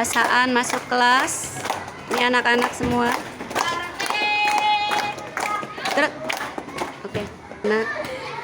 kebiasaan masuk kelas. Ini anak-anak semua. Oke. Nah,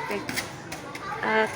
oke.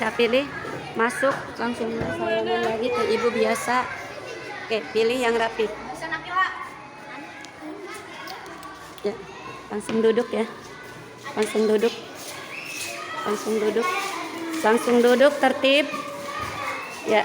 Kak pilih masuk langsung salaman lagi ke ibu biasa. Oke, pilih yang rapi. Ya, langsung duduk ya. Langsung duduk. Langsung duduk. Langsung duduk tertib. Ya.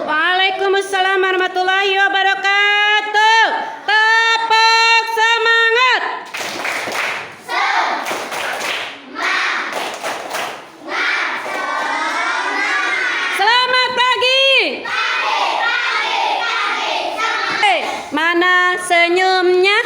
Waalaikumsalam warahmatullahi wabarakatuh. Tepuk semangat. Selamat pagi. Mana senyumnya?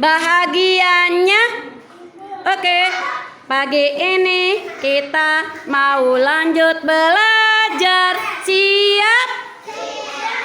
Bahagianya? Oke. Pagi ini kita mau lanjut belajar. Siap?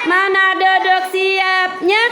Mana duduk siapnya?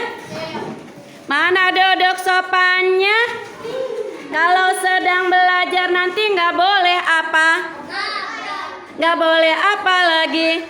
Mana duduk sopannya? Kalau sedang belajar nanti nggak boleh apa? Nggak boleh apa lagi?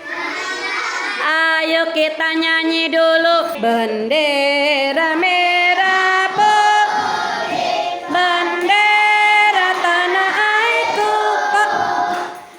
Ayo kita nyanyi dulu. Bendera merah putih, bendera tanah airku,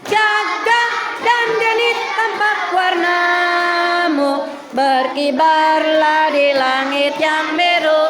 gagah dan genit tampak warnamu, berkibarlah di langit yang biru.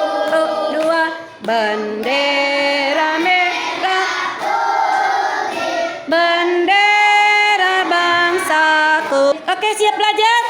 Dua, bendera merah putih, bendera bangsaku. Oke, siap belajar?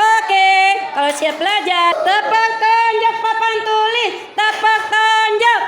Oke, kalau siap belajar, tepak tunjuk papan tulis, tepak tunjuk,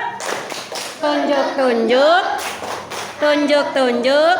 tunjuk tunjuk, tunjuk tunjuk,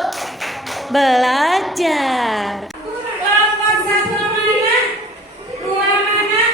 belajar. Kelompok satu mana? Dua mana?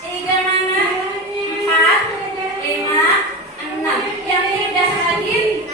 Tiga mana? Empat, lima, enam. Yang tidak hadir?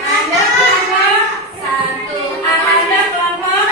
Ada kelompok satu. Ada kelompok.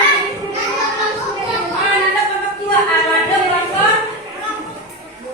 Ada kelompok dua. Ada kelompok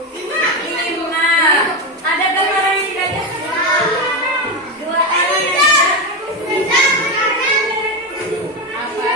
lima. Ada berapa orang yang tidak ada? Dua orang yang tidak. Apa?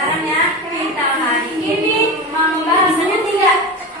Sekarang ya, kita hari ini mau bahasanya 3,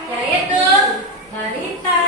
yaitu balita,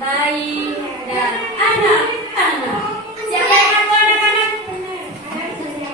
bayi, dan anak-anak. Siapa yang aku anak-anak?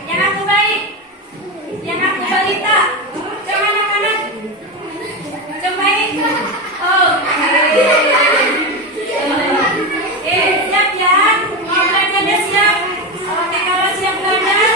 Yang aku bayi? Yang aku balita? Coba anak-anak? Coba bayi? Oke. Siap ya? Mau belajarnya siap? Oke, kalau siap belajar,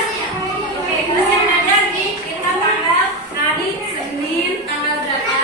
oke, kalau siap belajar nih, kita tanggal hari Senin tanggal berapa?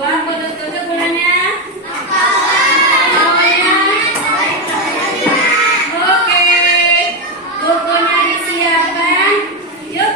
27 bulannya? Oke, bukunya disiapkan. Yuk,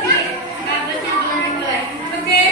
kabelnya belum mulai. Oke,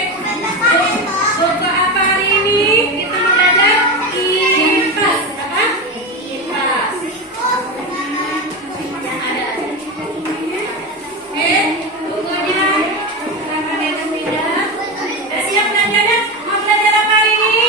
buku apa hari ini? Kita mau belajar IPAS. Apa? IPAS. Yang ada. Bukunya kakak beda beda. Udah siap belajarnya? Mau belajar apa hari ini?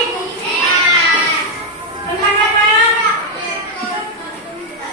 Tentang apa?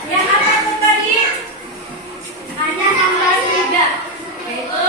Yang apa tuh tadi? Hanya tambah 3. Yaitu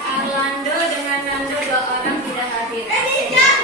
Arlando dengan Nando 2 orang tidak hadir. Tidak.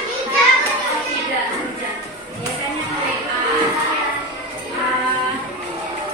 Biasanya mereka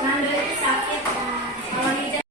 Nando itu sakit. Kalau Hijab.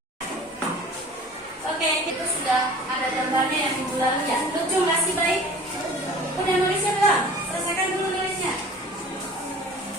Oke, itu sudah ada gambarnya yang minggu lalu ya. Lucu nggak sih, baik? Udah nulisnya belum? Selesaikan dulu nulisnya.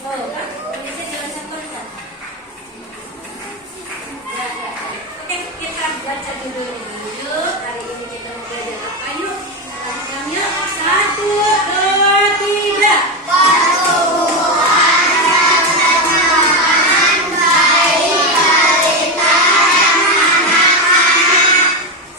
Oh, kan? Nulisnya dibaca-baca. Ya. Oke, kita baca dulu yuk. Hari ini kita mau belajar apa yuk? Sama-sama yuk. 1, 2, 3.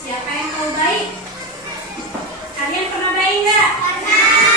Siapa yang tahu baik? Kalian pernah baik nggak?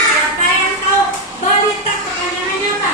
Siapa yang tahu balita kepanjangannya apa?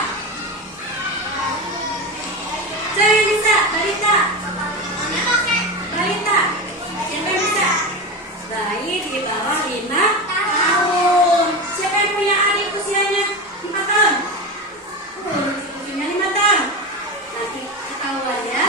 Jangan bisa, balita. Balita. Siapa yang bisa? Bayi di bawah 5 tahun. Siapa yang punya adik usianya 4 tahun? Usianya 5 tahun. Nanti ketahuan ya.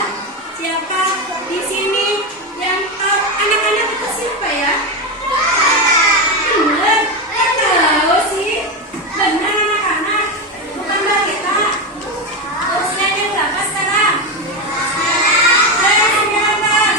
Siapa di sini yang tahu anak-anak itu siapa ya? Bener, tahu sih. Benar anak-anak, bukan balita. Usianya berapa sekarang? Saya 9 tahun.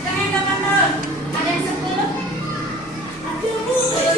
Jangan 8 tahun. Ada yang 10? 10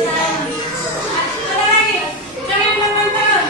tahun. Ada lagi? Jangan 8 tahun.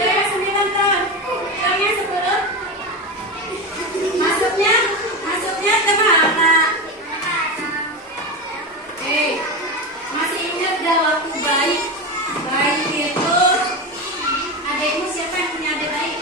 Jangan 9 tahun. Jangan 10. Masuknya kemana? Masih ingat gak waktu bayi? Bayi itu adikmu siapa yang punya adik bayi?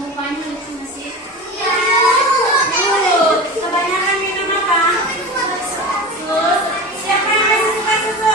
Mukanya lucu nggak sih? Kebanyakan minum apa? Susu. Siapa yang masih suka susu?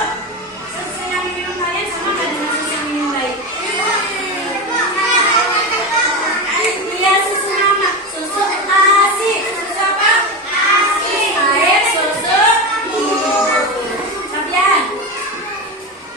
Susu yang minum kalian sama nggak dengan susu yang minum bayi? Iya, susu nama. Susu ASI. Susu apa? Air susu. Fabian,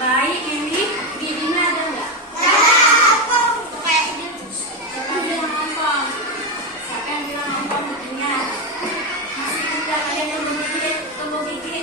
bayi ini giginya ada nggak? Siapa yang bilang ompong? Siapa yang bilang ompong giginya? Masih ingat nggak kalian yang tumbuh gigi?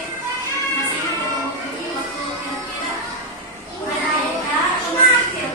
Masih ingat nggak tumbuh gigi waktu kira-kira ada ya atau masih kecil?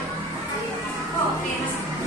Oke,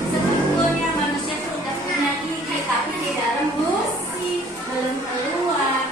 sebetulnya manusia itu udah punya gigi, tapi di dalam gusi belum keluar.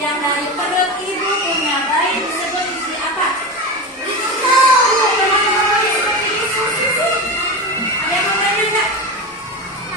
Yang dari perut ibu punya bayi disebut gigi apa? Kenapa disebut gigi susu sih? Ada yang mau tanya nggak?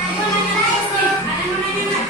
Ibu nanya terus nih. Ada yang mau nanya nggak?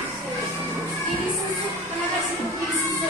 Gigi susu, kenapa disebut gigi susu?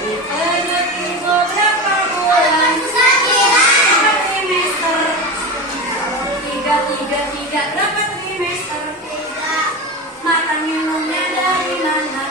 Di perut ibu berapa bulan? Berapa trimester? 3. Berapa trimester? Makan minumnya dari mana?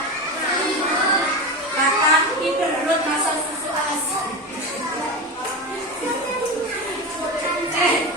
Kata di perut masak susu ASI.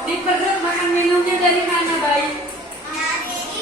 Di perut makan minumnya dari mana bayi?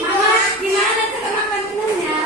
Mama, gimana cara makan minumnya?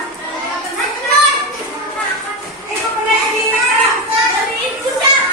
Kok pernah ini? Dari pusat.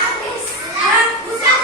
Pusat.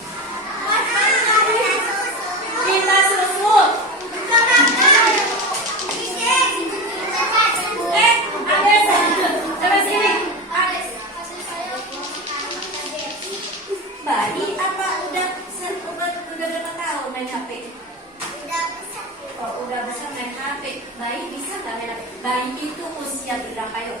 pertanyaan. Bayi itu usia berapa yuk?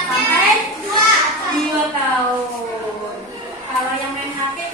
Sampai 2 tahun. Kalau yang main HP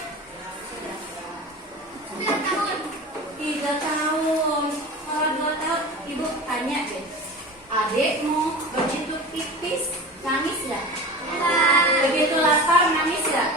3 tahun. Kalau 2 tahun, ibu tanya deh. Adikmu begitu pipis nangis nggak? Begitu lapar nangis nggak?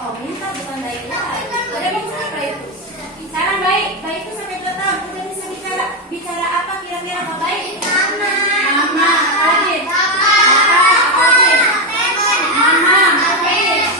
Oh, minta bukan baik lah. Udah bisa apa itu? Sekarang baik itu sampai 2 tahun udah bisa bicara. Bicara apa kira-kira kalau baik? Mama. Adit. Adit. Mama. Adit.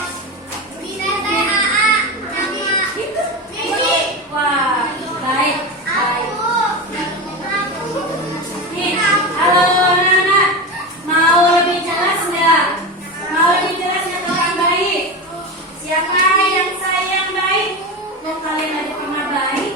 Wah, baik. Nih, halo anak-anak. Mau lebih jelas nggak? Tentang baik? Siapa yang sayang baik? Kalau kalian ada pernah baik,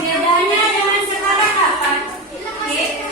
bedanya dengan sekarang apa? Oke.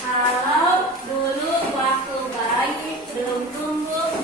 Kalau dulu waktu bayi belum tumbuh,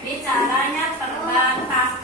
bicaranya terbatas,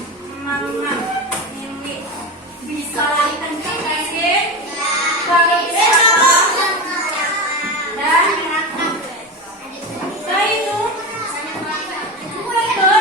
ini bisa lari kencang kasih. Kalau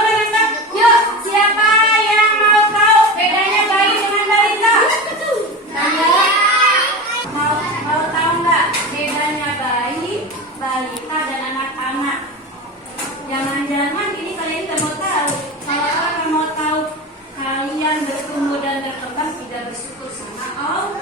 dan itu yuk, siapa yang mau tahu bedanya bayi dengan balita? Mau tahu nggak bedanya bayi, balita dan anak-anak? Jangan-jangan ini kalian tidak mau tahu. Kalau orang mau tahu, kalian bertumbuh dan berkembang tidak bersyukur sama Allah.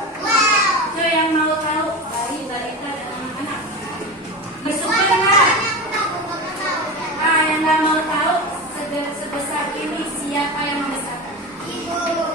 So yang mau tahu bayi, balita dan anak-anak, bersyukur nggak? Yang nggak mau tahu sebesar ini siapa yang membesarkan? Ibu.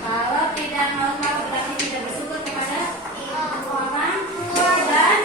Kalau tidak mau tahu berarti tidak bersyukur kepada orang tua dan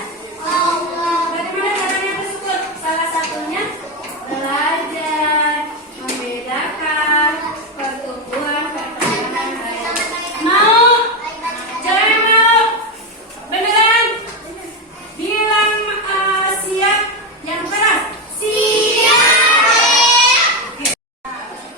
Allah. Bagaimana caranya bersyukur? Salah satunya belajar membedakan pertumbuhan perkembangan bayi. Mau? Jangan mau? Beneran? Bilang siap yang keras.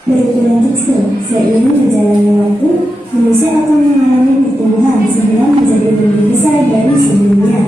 Berukuran kecil, seiring berjalannya waktu, manusia akan mengalami pertumbuhan sehingga menjadi lebih besar dari sebelumnya.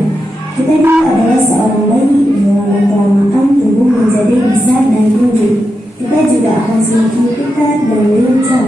Kita dulu adalah seorang bayi, dengan kelamaan tumbuh menjadi besar dan tinggi. Kita juga akan semakin pintar dan lincah.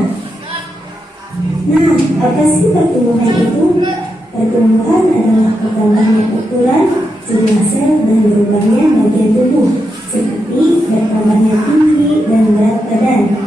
Nah, apa sih pertumbuhan itu? Pertumbuhan adalah bertambahnya ukuran, jumlah sel, dan berubahnya bagian tubuh, seperti bertambahnya tinggi dan berat badan.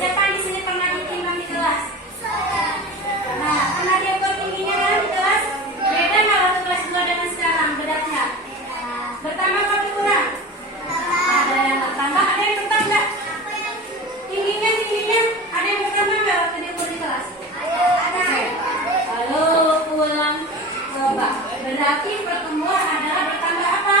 Berarti pertumbuhan adalah bertambah apa?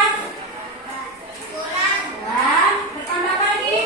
Dan bertambah apa lagi?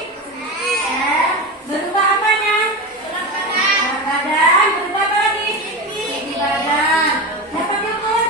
Berubah apanya? Berat badan. Berubah apa lagi? Tinggi badan. Dapat diukur?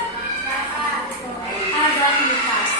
Ada kipas.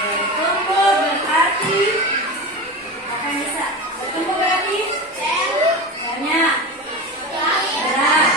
Bertumbuh berarti apa yang bisa? Bertumbuh berarti banyak, berat,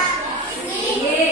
tinggi.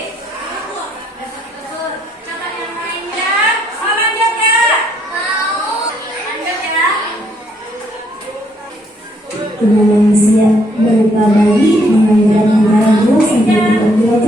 tubuh manusia berupa bayi dengan berat antara 2 sampai 3 kg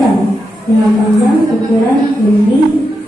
dengan panjang ukuran lebih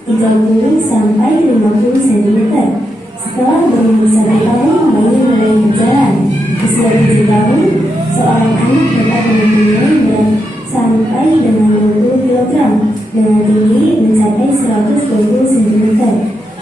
30 sampai 50 cm. Setelah berumur 1 tahun, bayi mulai berjalan. Usia 7 tahun, seorang anak dapat mempunyai berat sampai dengan 20 kg dengan tinggi mencapai 120 cm.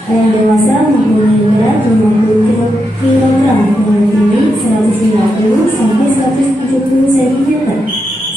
Orang dewasa mempunyai berat 50 kg dengan tinggi 150 sampai 170 cm.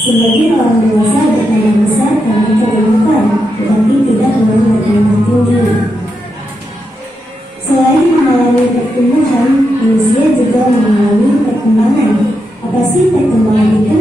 Sebagian orang dewasa bertambah besar karena kegemukan, tetapi tidak dengan bertambah tinggi. Selain mengalami pertumbuhan, manusia juga mengalami perkembangan. Apa sih perkembangan itu?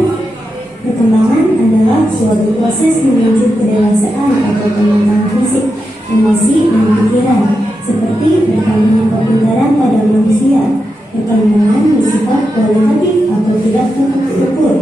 Perkembangan adalah suatu proses menuju kedewasaan atau pengembangan fisik, emosi, dan pikiran, seperti bertambahnya kepintaran pada manusia. Perkembangan bersifat kualitatif atau tidak terukur.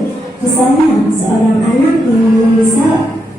Misalnya, seorang anak yang belum bisa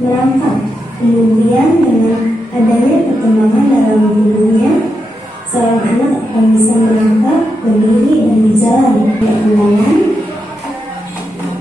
merangkak, kemudian dengan adanya perkembangan dalam tubuhnya, seorang anak akan bisa merangkak, berdiri, dan berjalan. Perkembangan,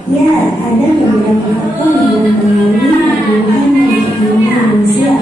ya, ada beberapa faktor yang mempengaruhi perkembangan dan perkembangan manusia.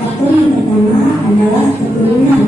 Faktor yang pertama adalah keturunan.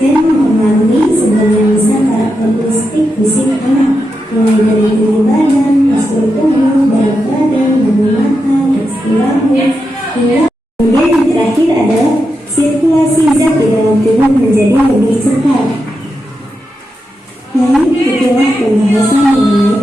Gen mempengaruhi sebagian besar karakteristik fisik anak, mulai dari tinggi badan, postur tubuh, berat badan, warna mata, tekstur rambut, hingga kemudian yang terakhir adalah sirkulasi zat di dalam tubuh menjadi lebih cepat. Baik, itulah pembahasan mengenai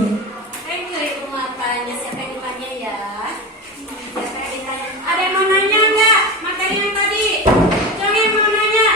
Thank you Ibu matanya. Siapa yang ditanya ya? Siapa yang ditanya? Ada yang mau nanya nggak? Materi yang tadi? Jangan yang mau nanya.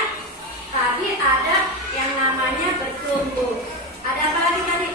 Tadi ada yang namanya bertumbuh. Ada apa lagi tadi?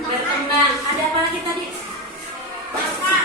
Berkembang. Ada apa lagi tadi? Makan.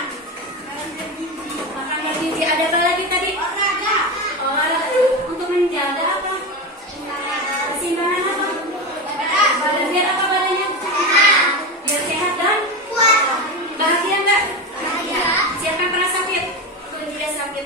Makan bergizi. Ada apa lagi tadi? Olahraga. Olahraga. Untuk menjaga apa? Keseimbangan apa? Badan biar apa badannya? Biar sehat dan bahagia nggak? Siapa yang pernah sakit? Tidak sakit.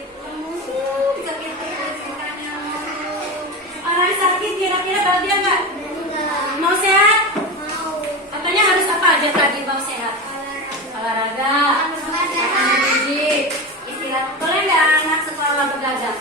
Sakit. Orang sakit kira-kira bahagia nggak? Mau sehat? Katanya harus apa aja tadi mau sehat? Olahraga, makan bergizi, istirahat. Boleh nggak anak sekolah begadang?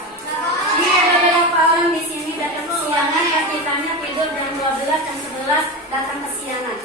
Ini ada beberapa orang di sini datang kesiangan, kasih ditanya tidur jam 12 dan 11 datang kesiangan.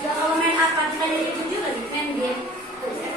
Ya kalau main apa? Ditanya itu juga lagi main game.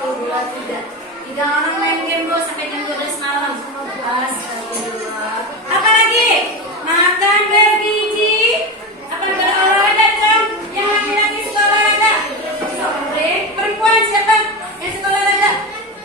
Buat tidak. Tiga orang main game bro sampai jam 12 malam. Astagfirullah. Apa lagi? Makan bergizi. Apa berolahraga dong? Yang laki-laki suka olahraga. Sobre. Perempuan siapa yang suka olahraga?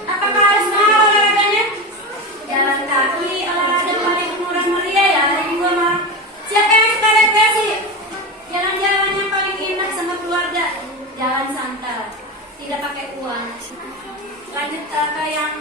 Apakah harus mahal olahraganya? Jalan kaki, olahraga paling murah meriah ya dari gua mah. Siapa yang suka rekreasi? Jalan-jalan yang paling indah sama keluarga. Jalan santai, tidak pakai uang. Lanjut ke yang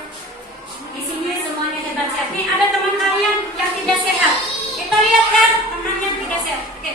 di sini semuanya hebat sehat. Nih ada teman kalian yang tidak sehat. Kita lihat kan teman yang tidak sehat. Oke.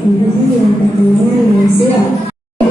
perkembangan dan perkembangan manusia.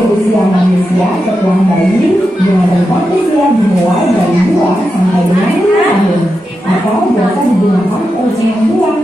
Usia manusia setelah bayi dengan rentang usia dimulai dari 2 sampai dengan 5 tahun atau biasa digunakan untuk buang.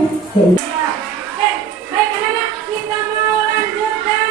Baik anak-anak, kita mau lanjutkan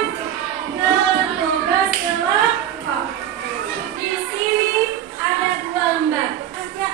ke tugas kelompok. Di sini ada 2 lembar. Ya,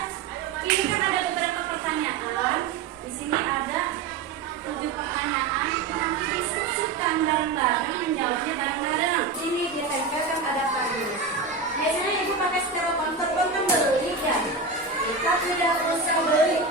ini kan ada beberapa pertanyaan. Di sini ada 7 pertanyaan. Nanti diskusikan bareng-bareng, menjawabnya bareng-bareng. Ini ditempelkan pada kardus. Biasanya ibu pakai styrofoam kan beli ya. Kita tidak usah beli.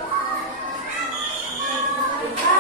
Kita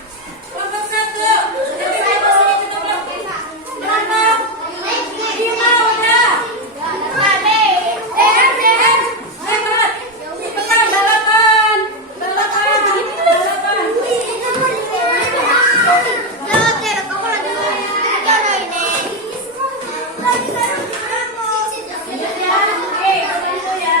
Lanjut ya. Oke, bantu ya.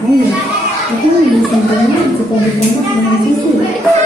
Ayo, kita lebih sampainya jika ditembak dengan susu.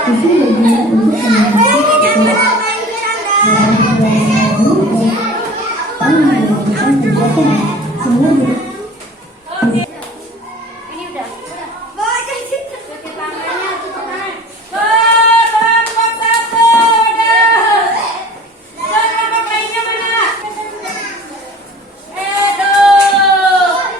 Susu berguna untuk mengatasi kekerasan. Melakukan kegiatan semua Oke. Ini udah. Cuci tangannya, cuci tangan. Kelompok satu, udah. Kelompok lainnya mana?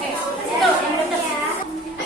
Situ, yang dekat.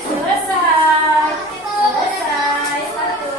Selesai. Selesai. Satu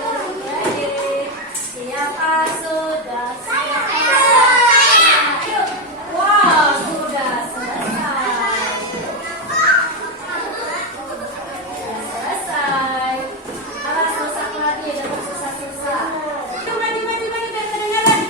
lagi. Siapa sudah? Wow, sudah selesai. Sudah selesai. Alas, rusak lagi, jangan susah-susah. Maju, biar kedengaran.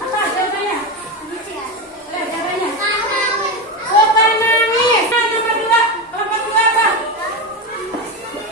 Apa jawabannya? Jawabannya. Bukan nangis. Nomor dua. Kelompok dua apa?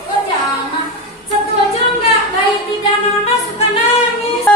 Oh, jangan. Setuju nggak? Bayi tidak normal suka nangis.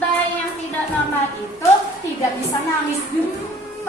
Bayi yang tidak normal itu tidak bisa nangis.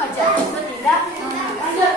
Aja itu tidak normal. Lanjut.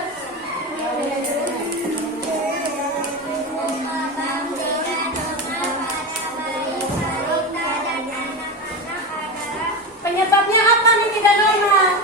Penyebabnya apa nih tidak normal?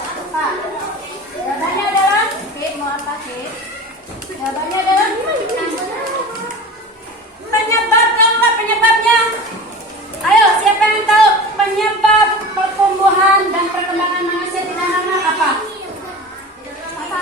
Apa? Jawabannya adalah Fit, mau apa Fit? Jawabannya adalah penyebab, tahu nggak penyebabnya? Ayo, siapa yang tahu penyebab pertumbuhan dan perkembangan manusia tidak normal apa? Apa?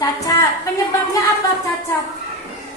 Cacat. Penyebabnya apa cacat?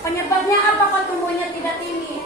Penyebabnya apa kok tumbuhnya tidak tinggi?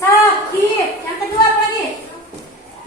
Sakit. Yang kedua apa lagi?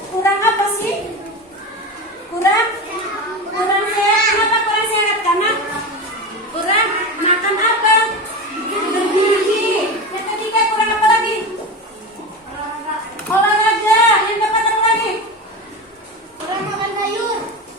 Kurang apa sih? Kurang sehat. Kenapa kurang sehat? Karena kurang makan apa? Bergizi. Yang ketiga kurang apa lagi? Olahraga. Yang keempat apa lagi? Kurang makan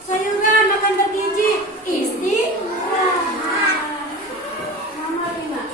sayuran, makan bergizi. Istirahat. Nomor 5.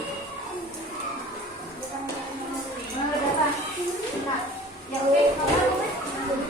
Ya oke.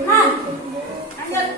Nah, lanjut.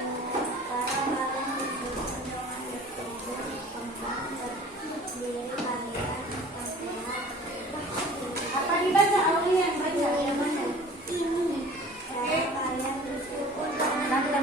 Apa dibaca? Aulia yang baca. Yang mana?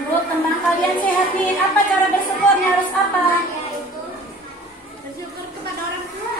Tentang kalian sehat nih. Apa cara bersyukurnya? Harus apa? Bersyukur kepada orang tua.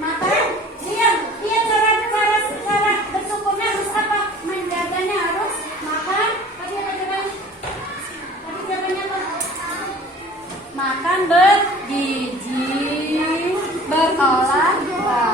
Makan? Diam. Dia cara bersyukurnya harus apa? Menjaganya harus makan. Tadi apa jawabannya? Tadi jawabannya apa? Makan bergizi, berolahraga.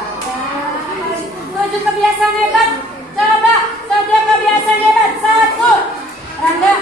7 kebiasaan hebat. Coba 7 kebiasaan hebat. 1. Rangga.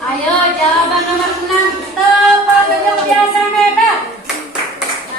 Ayo jawaban nomor 6. Coba 7 kebiasaan hebat.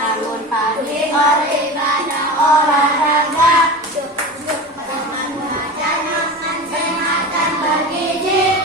Bangun pagi, beribadah, olahraga. Sehat dan bergizi.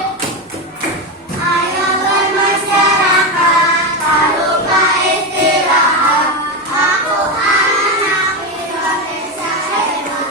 Ayo bermasyarakat, tak lupa istirahat. Aku anak Indonesia hebat.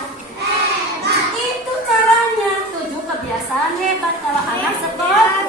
Itu caranya 7 kebiasaan hebat kalau anak sekolah.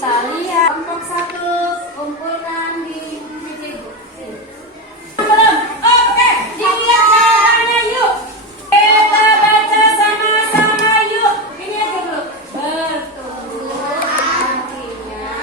kita lihat kelompok 1 kumpulkan di titik belum. Oke, dilihat jawabannya yuk. Kita baca sama-sama yuk. Ini aja dulu. Bertumbuh artinya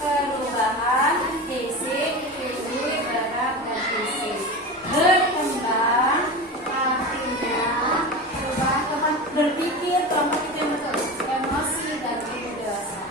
perubahan fisik, berat dan fisik. Berkembang artinya perubahan berpikir, kelompok itu yang betul. Emosi dan tubuh dewasa.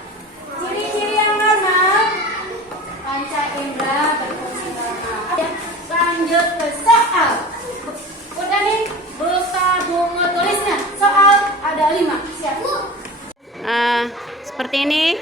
Ciri-ciri yang normal, panca indera berfungsi normal. Lanjut ke soal. Udah nih, buka buku tulisnya. Soal ada 5. Siap? Seperti ini.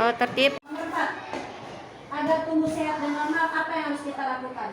Oh, tertib. Nomor 4. Agar tumbuh sehat dan normal, apa yang harus kita lakukan?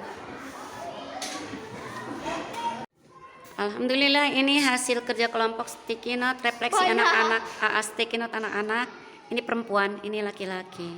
Alhamdulillah, ini hasil kerja kelompok sticky note refleksi anak-anak. Sticky note anak-anak. Ini perempuan, ini laki-laki.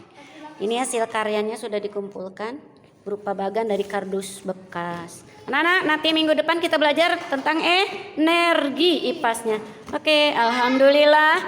Ini hasil karyanya sudah dikumpulkan berupa bagan dari kardus bekas. Anak-anak, nanti minggu depan kita belajar tentang energi IPAS-nya. Oke, alhamdulillah.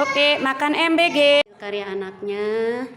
Oke, makan MBG. Karya anaknya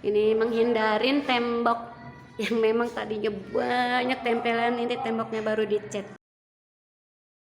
ini menghindarin tembok yang memang tadinya banyak tempelan, ini temboknya baru dicat.